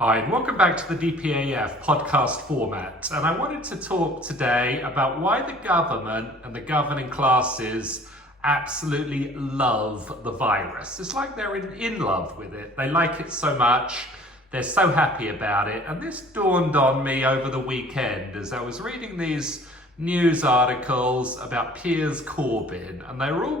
Hi, and welcome back to the DPAF podcast format. And I wanted to talk today about why the government and the governing classes absolutely love the virus. It's like they're in love with it. They like it so much. They're so happy about it. And this dawned on me over the weekend as I was reading these news articles about Piers Corbyn, and they were all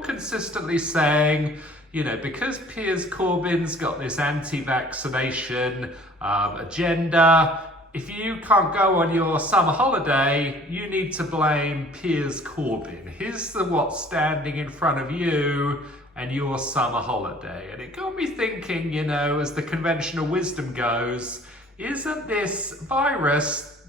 consistently saying, you know, because Piers Corbyn's got this anti-vaccination agenda, if you can't go on your summer holiday, you need to blame Piers Corbyn. He's the what's standing in front of you and your summer holiday. And it got me thinking, you know, as the conventional wisdom goes, isn't this virus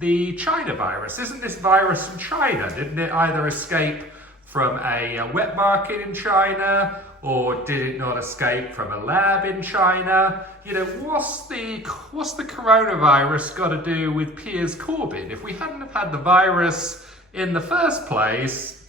the China virus? Isn't this virus from China? Didn't it either escape from a wet market in China, or did it not escape from a lab in China? You know, what's the coronavirus got to do with Piers Corbyn? If we hadn't have had the virus in the first place,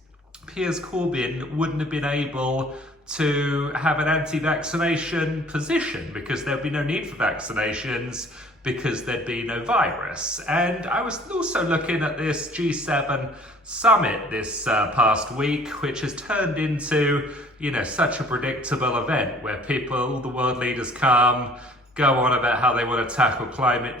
Piers Corbyn wouldn't have been able to have an anti-vaccination position because there'd be no need for vaccinations because there'd be no virus. And I was also looking at this G7 summit this past week, which has turned into, you know, such a predictable event where all the world leaders come, go on about how they want to tackle climate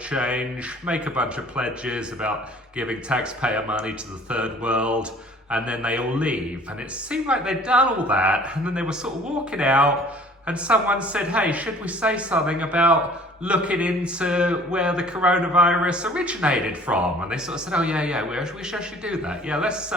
change, make a bunch of pledges about giving taxpayer money to the third world, and then they all leave. And it seemed like they'd done all that, and then they were sort of walking out, and someone said, hey, should we say something about looking into where the coronavirus originated from? And they sort of said, oh yeah, we should actually do that. Yeah, let's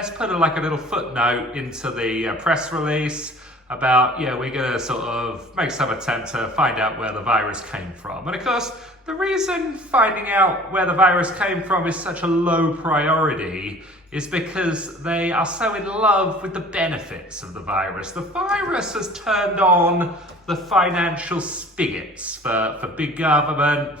put a little footnote into the press release about, yeah, we're going to sort of make some attempt to find out where the virus came from. And of course, the reason finding out where the virus came from is such a low priority is because they are so in love with the benefits of the virus. The virus has turned on the financial spigots for big government,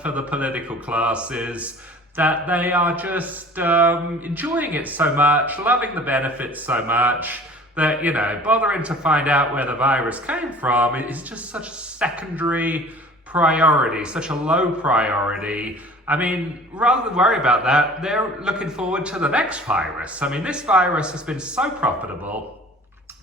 for the political classes, that they are just enjoying it so much, loving the benefits so much, that, you know, bothering to find out where the virus came from is just such a secondary priority, such a low priority. I mean, rather than worry about that, they're looking forward to the next virus. I mean, this virus has been so profitable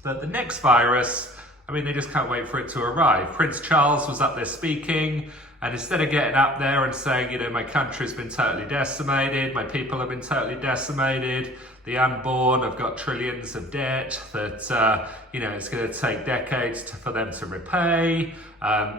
that the next virus, I mean, they just can't wait for it to arrive. Prince Charles was up there speaking, and instead of getting up there and saying, you know, my country's been totally decimated, my people have been totally decimated, the unborn have got trillions of debt that, you know, it's going to take decades for them to repay.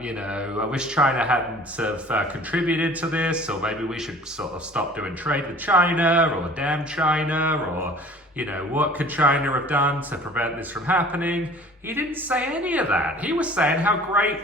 You know, I wish China hadn't have contributed to this, or maybe we should sort of stop doing trade with China, or damn China, or, you know, what could China have done to prevent this from happening? He didn't say any of that. He was saying how great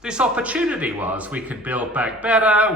this opportunity was. We can build back better.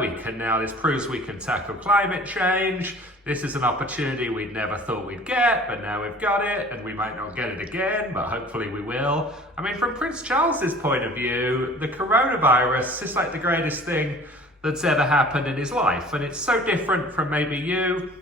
This proves we can tackle climate change. This is an opportunity we'd never thought we'd get, but now we've got it, and we might not get it again, but hopefully we will. I mean, from Prince Charles's point of view, the coronavirus is like the greatest thing that's ever happened in his life. And it's so different from maybe you,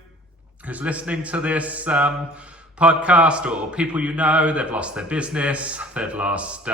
who's listening to this podcast, or people you know, they've lost their business, they've lost,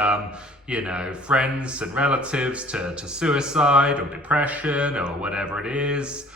you know, friends and relatives to suicide or depression or whatever it is.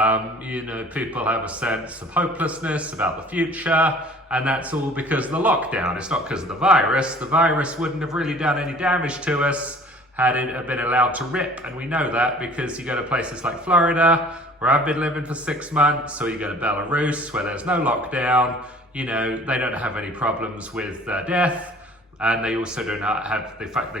You know, people have a sense of hopelessness about the future, and that's all because of the lockdown. It's not because of the virus. The virus wouldn't have really done any damage to us had it been allowed to rip, and we know that because you go to places like Florida, where I've been living for 6 months, or you go to Belarus, where there's no lockdown. You know, they don't have any problems with death, and they also do not have the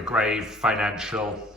grave financial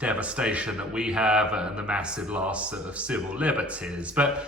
devastation that we have and the massive loss of civil liberties. But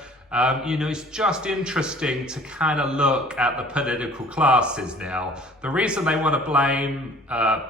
you know, it's just interesting to kind of look at the political classes now. The reason they want to blame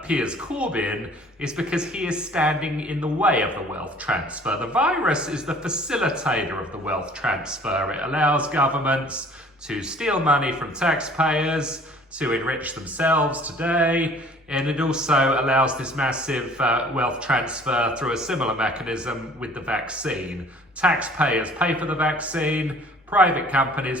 Piers Corbyn is because he is standing in the way of the wealth transfer. The virus is the facilitator of the wealth transfer. It allows governments to steal money from taxpayers, to enrich themselves today, and it also allows this massive wealth transfer through a similar mechanism with the vaccine. Taxpayers pay for the vaccine, private companies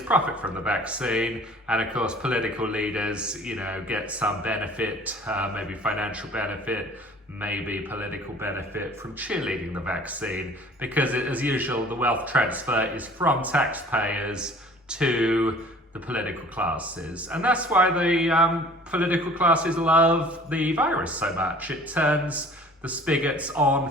profit from the vaccine, and of course political leaders, you know, get some benefit, maybe financial benefit maybe political benefit from cheerleading the vaccine, because as usual, the wealth transfer is from taxpayers to the political classes. And that's why the political classes love the virus so much. It turns the spigots on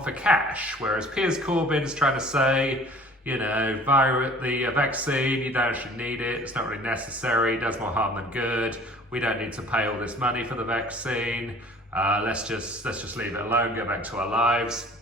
for cash, whereas Piers Corbyn's trying to say, you know, the vaccine, you don't actually need it, it's not really necessary, it does more harm than good, we don't need to pay all this money for the vaccine, let's just leave it alone, go back to our lives.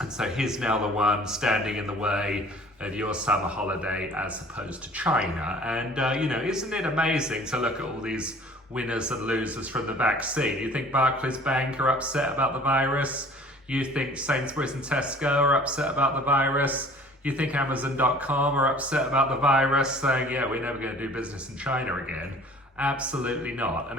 And so he's now the one standing in the way of your summer holiday as opposed to China. And, you know, isn't it amazing to look at all these winners and losers from the vaccine? You think Barclays Bank are upset about the virus? You think Sainsbury's and Tesco are upset about the virus? You think Amazon.com are upset about the virus, saying, yeah, we're never going to do business in China again? Absolutely not. And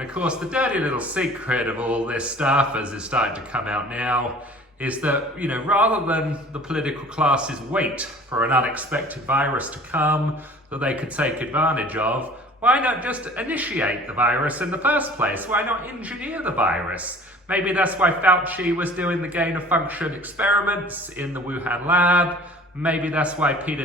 of course, the dirty little secret of all this stuff, as it's starting to come out now, is that, you know, rather than the political classes wait for an unexpected virus to come that they could take advantage of, why not just initiate the virus in the first place? Why not engineer the virus? Maybe that's why Fauci was doing the gain of function experiments in the Wuhan lab. Maybe that's why Peter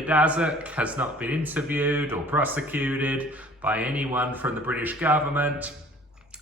Daszak has not been interviewed or prosecuted by anyone from the British government.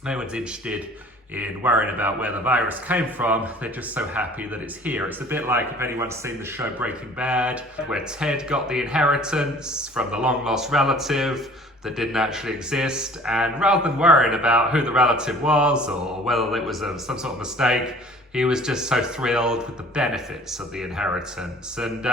No one's interested in worrying about where the virus came from. They're just so happy that it's here. It's a bit like, if anyone's seen the show Breaking Bad, where Ted got the inheritance from the long-lost relative that didn't actually exist, and rather than worrying about who the relative was or whether it was some sort of mistake, he was just so thrilled with the benefits of the inheritance. And,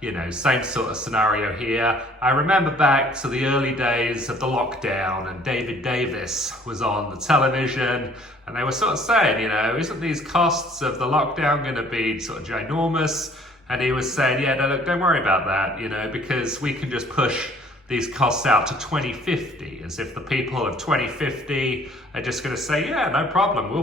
you know, same sort of scenario here. I remember back to the early days of the lockdown, and David Davis was on the television, and they were sort of saying, you know, isn't these costs of the lockdown going to be sort of ginormous? And he was saying, yeah, no, look, don't worry about that, you know, because we can just push these costs out to 2050, as if the people of 2050 are just going to say, yeah, no problem, we'll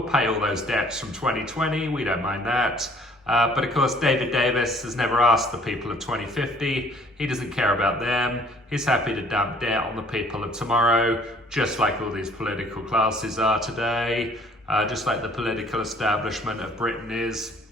pay all those debts from 2020, we don't mind that. But of course, David Davis has never asked the people of 2050. He doesn't care about them. He's happy to dump debt on the people of tomorrow, just like all these political classes are today, just like the political establishment of Britain is.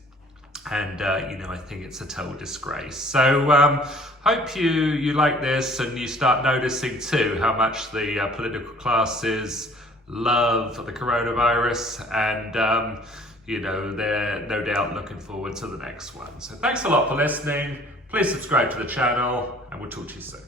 And, you know, I think it's a total disgrace. So hope you like this and you start noticing too how much the political classes love the coronavirus, and, you know, they're no doubt looking forward to the next one. So thanks a lot for listening. Please subscribe to the channel, and we'll talk to you soon.